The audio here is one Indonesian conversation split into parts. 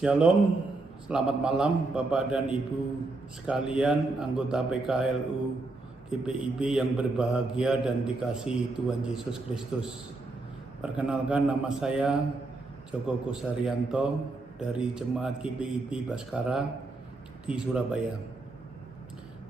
Shalom, selamat malam Bapak dan Ibu sekalian, anggota PKLU GPIB yang berbahagia dan dikasihi Tuhan Yesus Kristus. Perkenalkan, nama saya Joko Kusarianto dari Jemaat GPIB Baskara di Surabaya.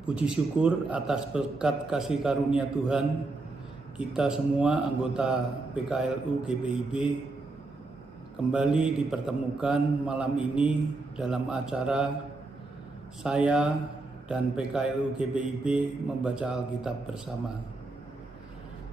Puji syukur atas berkat kasih karunia Tuhan, kita semua anggota PKLU GPIB kembali dipertemukan malam ini dalam acara saya dan PKLU GPIB membaca Alkitab bersama.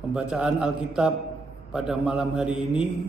Pembacaan Alkitab pada malam hari ini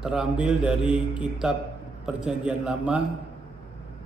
terambil dari kitab Perjanjian Lama,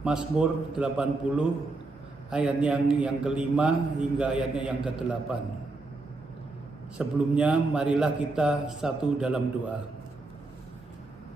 Mazmur 80 ayat yang kelima hingga ayatnya yang ke-8. Sebelumnya marilah kita satu dalam doa.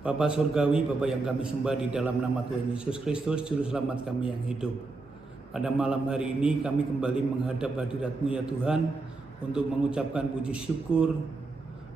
Bapa Surgawi, Bapa yang kami sembah di dalam nama Tuhan Yesus Kristus, Juru Selamat kami yang hidup. Pada malam hari ini kami kembali menghadap hadirat-Mu ya Tuhan, untuk mengucapkan puji syukur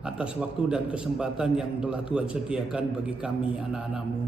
atas waktu dan kesempatan yang telah Tuhan sediakan bagi kami anak-anak-Mu,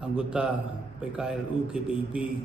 anggota PKLU GPIB,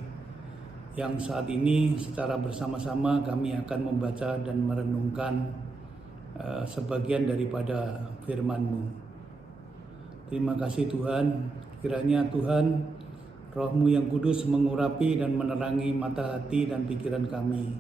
yang saat ini secara bersama-sama kami akan membaca dan merenungkan sebagian daripada firman-Mu. Terima kasih Tuhan, kiranya Tuhan Roh-Mu yang kudus mengurapi dan menerangi mata hati dan pikiran kami,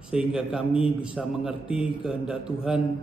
sehingga kami bisa mengerti kehendak Tuhan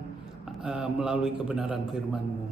melalui kebenaran firman-Mu.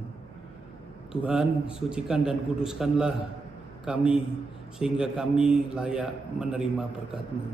Tuhan, sucikan dan kuduskanlah kami, sehingga kami layak menerima berkat-Mu.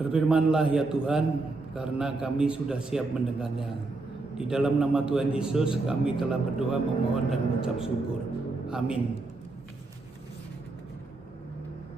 Berfirmanlah ya Tuhan, karena kami sudah siap mendengarnya. Di dalam nama Tuhan Yesus kami telah berdoa, memohon dan mengucap syukur. Amin.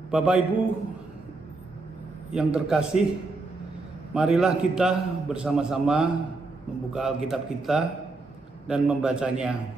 Bapak Ibu yang terkasih, marilah kita bersama-sama membuka Alkitab kita dan membacanya.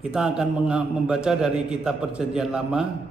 Kita akan membaca dari kitab Perjanjian Lama,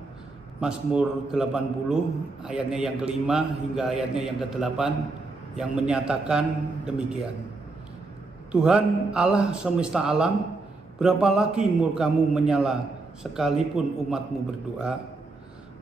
Mazmur 80 ayatnya yang kelima hingga ayatnya yang ke-8 yang menyatakan demikian. Tuhan Allah semesta alam, berapa lagi murka-Mu menyala sekalipun umat-Mu berdoa?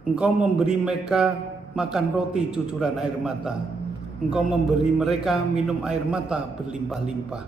Engkau memberi mereka makan roti cucuran air mata. Engkau memberi mereka minum air mata berlimpah-limpah.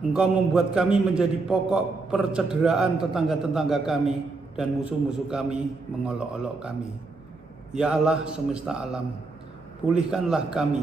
Engkau membuat kami menjadi pokok percederaan tetangga-tetangga kami, dan musuh-musuh kami mengolok-olok kami. Ya Allah semesta alam, pulihkanlah kami,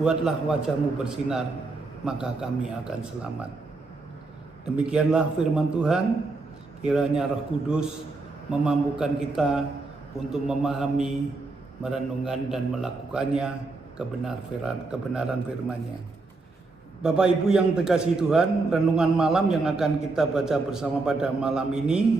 buatlah wajah-Mu bersinar, maka kami akan selamat. Demikianlah firman Tuhan. Kiranya Roh Kudus memampukan kita untuk memahami, merenungkan dan melakukannya kebenaran firman-Nya. Bapak Ibu yang terkasihi Tuhan, renungan malam yang akan kita baca bersama pada malam ini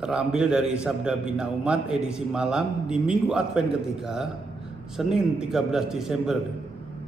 terambil dari Sabda Bina Umat edisi malam di Minggu Advent ketiga, Senin 13 Desember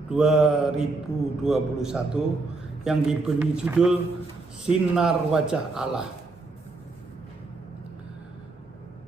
2021, yang diberi judul Sinar Wajah Allah.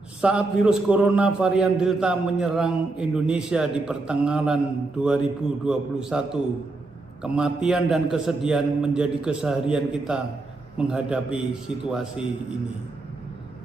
Saat virus corona varian Delta menyerang Indonesia di pertengahan 2021, kematian dan kesedihan menjadi keseharian kita menghadapi situasi ini.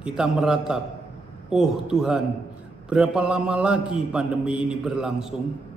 Kita meratap, oh Tuhan, berapa lama lagi pandemi ini berlangsung?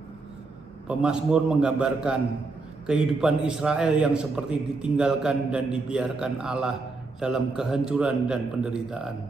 Pemazmur menggambarkan kehidupan Israel yang seperti ditinggalkan dan dibiarkan Allah dalam kehancuran dan penderitaan.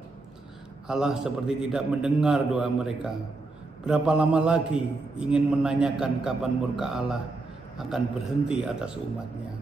Allah seperti tidak mendengar doa mereka. Berapa lama lagi ingin menanyakan kapan murka Allah akan berhenti atas umatnya.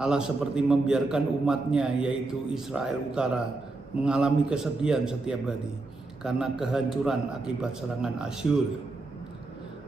Allah seperti membiarkan umatnya, yaitu Israel Utara, mengalami kesedihan setiap hari karena kehancuran akibat serangan Asyur.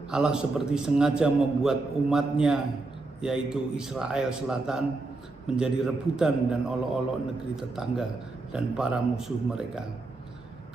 Allah seperti sengaja membuat umatnya, yaitu Israel Selatan, menjadi rebutan dan olok-olok negeri tetangga dan para musuh mereka.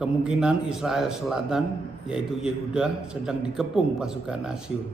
Kemungkinan Israel Selatan, yaitu Yehuda, sedang dikepung pasukan Asyur.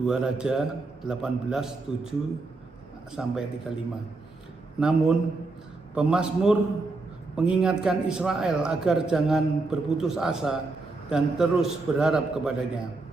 2 Raja 18:7-35. Namun, pemazmur mengingatkan Israel agar jangan berputus asa dan terus berharap kepadanya.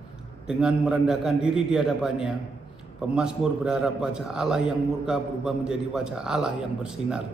Dengan merendahkan diri di hadapannya, pemazmur berharap wajah Allah yang murka berubah menjadi wajah Allah yang bersinar.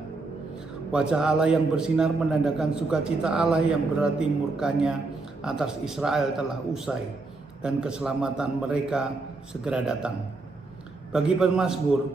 Wajah Allah yang bersinar menandakan sukacita Allah yang berarti murkanya atas Israel telah usai dan keselamatan mereka segera datang. Bagi pemazmur,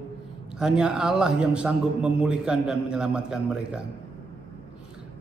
hanya Allah yang sanggup memulihkan dan menyelamatkan mereka.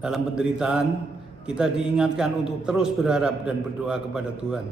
Dalam penderitaan, kita diingatkan untuk terus berharap dan berdoa kepada Tuhan.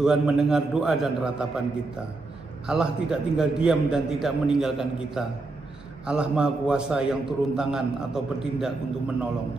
Tuhan mendengar doa dan ratapan kita. Allah tidak tinggal diam dan tidak meninggalkan kita. Allah Maha Kuasa yang turun tangan atau bertindak untuk menolong,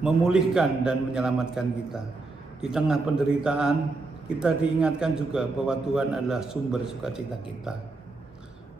memulihkan dan menyelamatkan kita. Di tengah penderitaan, kita diingatkan juga bahwa Tuhan adalah sumber sukacita kita.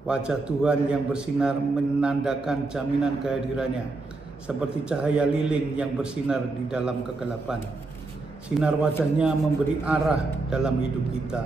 Wajah Tuhan yang bersinar menandakan jaminan kehadirannya, seperti cahaya lilin yang bersinar di dalam kegelapan. Sinar wajahnya memberi arah dalam hidup kita,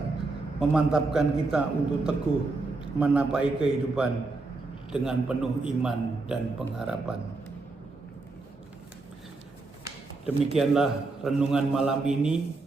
memantapkan kita untuk teguh menapai kehidupan dengan penuh iman dan pengharapan. Demikianlah renungan malam ini.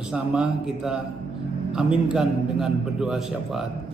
Bersama kita aminkan dengan berdoa syafaat.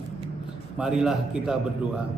Marilah kita berdoa.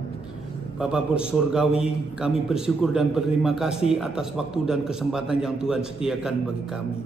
Bapa Surgawi, kami bersyukur dan berterima kasih atas waktu dan kesempatan yang Tuhan sediakan bagi kami.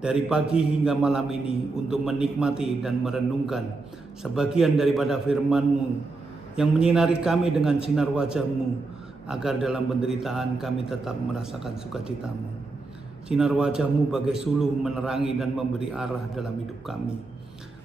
Dari pagi hingga malam ini untuk menikmati dan merenungkan sebagian daripada firman-Mu yang menyinari kami dengan sinar wajah-Mu, agar dalam penderitaan kami tetap merasakan sukacita-Mu. Sinar wajah-Mu bagai suluh menerangi dan memberi arah dalam hidup kami,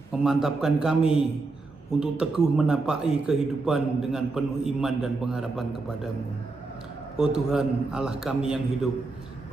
memantapkan kami untuk teguh menapai kehidupan dengan penuh iman dan pengharapan kepada-Mu. Oh Tuhan, Allah kami yang hidup,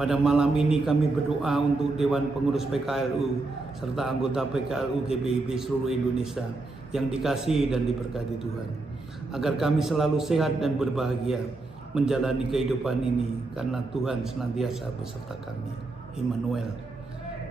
pada malam ini kami berdoa untuk Dewan Pengurus PKLU serta anggota PKLU GBIB seluruh Indonesia yang dikasihi dan diberkati Tuhan, agar kami selalu sehat dan berbahagia menjalani kehidupan ini, karena Tuhan senantiasa beserta kami. Immanuel.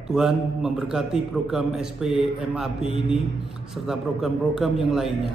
Tuhan memberkati program SPMAB ini serta program-program yang lainnya,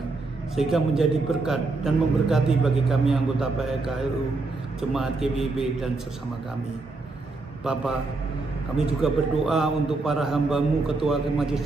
sehingga menjadi berkat dan memberkati bagi kami anggota PKLU, jemaat GBIB dan sesama kami. Bapa, kami juga berdoa untuk para hamba-Mu, ketua majelis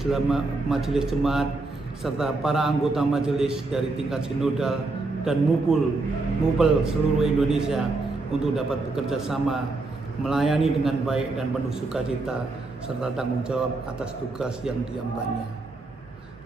jemaat, serta para anggota majelis dari tingkat sinodal dan mupel seluruh Indonesia untuk dapat bekerja sama, melayani dengan baik dan penuh sukacita serta tanggung jawab atas tugas yang diembannya,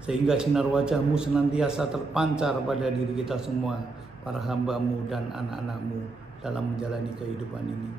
sehingga sinar wajah-Mu senantiasa terpancar pada diri kita semua, para hamba-Mu dan anak-anak-Mu dalam menjalani kehidupan ini.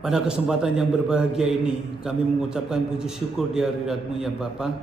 Pada kesempatan yang berbahagia ini, kami mengucapkan puji syukur di hadirat-Mu ya Bapa,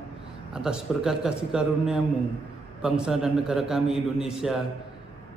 atas berkat kasih karunia-Mu, bangsa dan negara kami Indonesia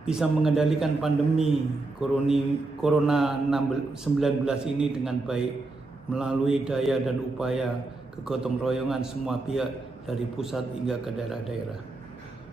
bisa mengendalikan pandemi Corona-19 ini dengan baik melalui daya dan upaya kegotong royongan semua pihak dari pusat hingga ke daerah-daerah.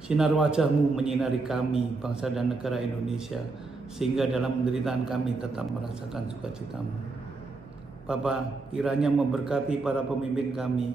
Sinar wajah-Mu menyinari kami, bangsa dan negara Indonesia, sehingga dalam penderitaan kami tetap merasakan sukacita-Mu. Bapa, kiranya memberkati para pemimpin kami,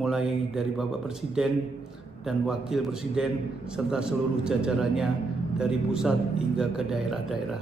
mulai dari Bapak Presiden dan Wakil Presiden serta seluruh jajarannya dari pusat hingga ke daerah-daerah,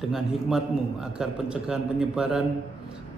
dengan hikmat-Mu agar pencegahan penyebaran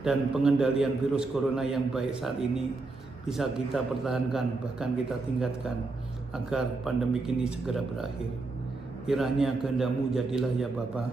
dan pengendalian virus corona yang baik saat ini bisa kita pertahankan, bahkan kita tingkatkan agar pandemi ini segera berakhir. Kiranya kehendak-Mu jadilah ya Bapa.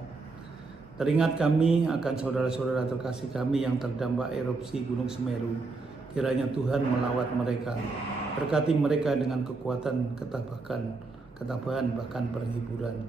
Teringat kami akan saudara-saudara terkasih kami yang terdampak erupsi Gunung Semeru. Kiranya Tuhan melawat mereka, berkati mereka dengan kekuatan, ketabahan bahkan penghiburan.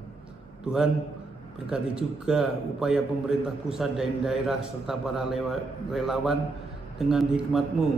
Tuhan, berkati juga upaya pemerintah pusat dan daerah serta para relawan dengan hikmat-Mu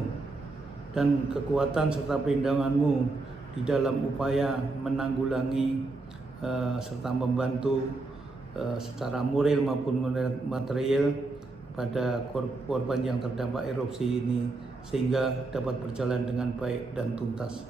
dan kekuatan serta perlindungan-Mu di dalam upaya menanggulangi serta membantu secara moral maupun material pada korban yang terdampak erupsi ini, sehingga dapat berjalan dengan baik dan tuntas.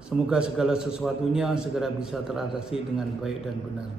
Semoga segala sesuatunya segera bisa teratasi dengan baik dan benar.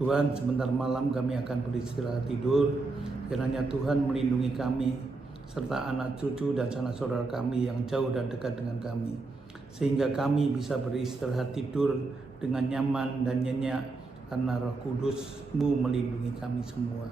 Tuhan, sebentar malam kami akan beristirahat tidur. Kiranya Tuhan melindungi kami serta anak cucu dan sanak saudara kami yang jauh dan dekat dengan kami, sehingga kami bisa beristirahat tidur dengan nyaman dan nyenyak karena Roh Kudus-Mu melindungi kami semua.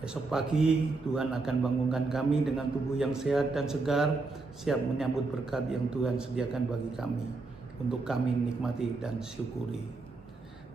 Esok pagi Tuhan akan bangunkan kami dengan tubuh yang sehat dan segar, siap menyambut berkat yang Tuhan sediakan bagi kami untuk kami nikmati dan syukuri.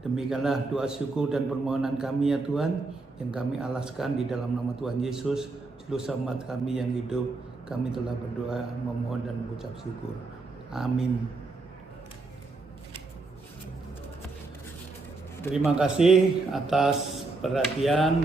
Demikianlah doa syukur dan permohonan kami ya Tuhan, yang kami alaskan di dalam nama Tuhan Yesus, Juru Selamat kami yang hidup. Kami telah berdoa, memohon dan mengucap syukur. Amin. Terima kasih atas perhatian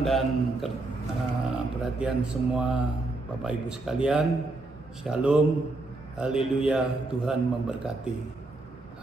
semua Bapak Ibu sekalian. Shalom, haleluya, Tuhan memberkati.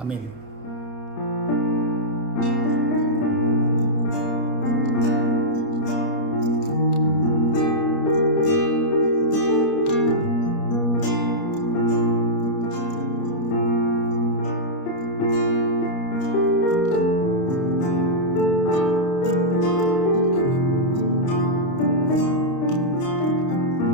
Amin.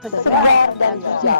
segar dan hijau.